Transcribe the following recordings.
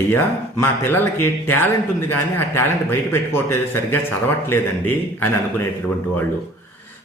అయ్యా, మా పిల్లలకి టాలెంట్ ఉంది కానీ ఆ టాలెంట్ బయట పెట్టుకోవట్లేదు, సరిగ్గా చదవట్లేదండి అని అనుకునేటటువంటి వాళ్ళు.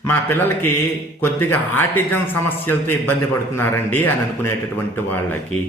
మా పిల్లలకి కొద్దిగా ఆటిజం సమస్యలతో ఇబ్బంది పడుతున్నారండి అని అనుకునేటటువంటి వాళ్ళకి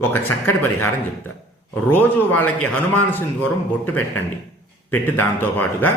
ఒక చక్కటి పరిహారం చెప్తా. రోజు వాళ్ళకి హనుమాన్ సింధూరం బొట్టు పెట్టండి. పెట్టి దాంతోపాటుగా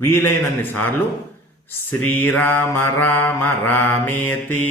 వీలైనన్ని సార్లు శ్రీరామ రామ రామేతి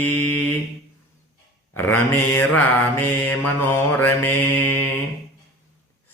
రమే రామే మనోరమే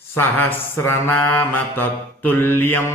సహస్రనామ తత్తుల్యం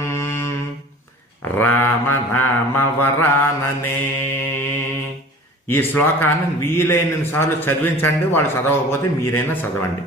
రామనామ వరాననే ఈ శ్లోకాన్ని వీలైనన్ని సార్లు చదివించండి. వాళ్ళు చదవకపోతే మీరైనా చదవండి.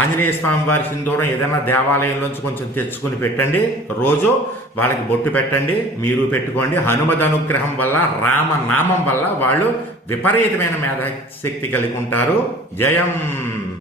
ఆంజనేయ స్వామి వారి సింధూరం ఏదైనా దేవాలయంలోంచి కొంచెం తెచ్చుకుని పెట్టండి. రోజు వాళ్ళకి బొట్టు పెట్టండి, మీరు పెట్టుకోండి. హనుమద్ అనుగ్రహం వల్ల, రామనామం వల్ల వాళ్ళు విపరీతమైన మేధాశక్తి కలిగి ఉంటారు. జయం.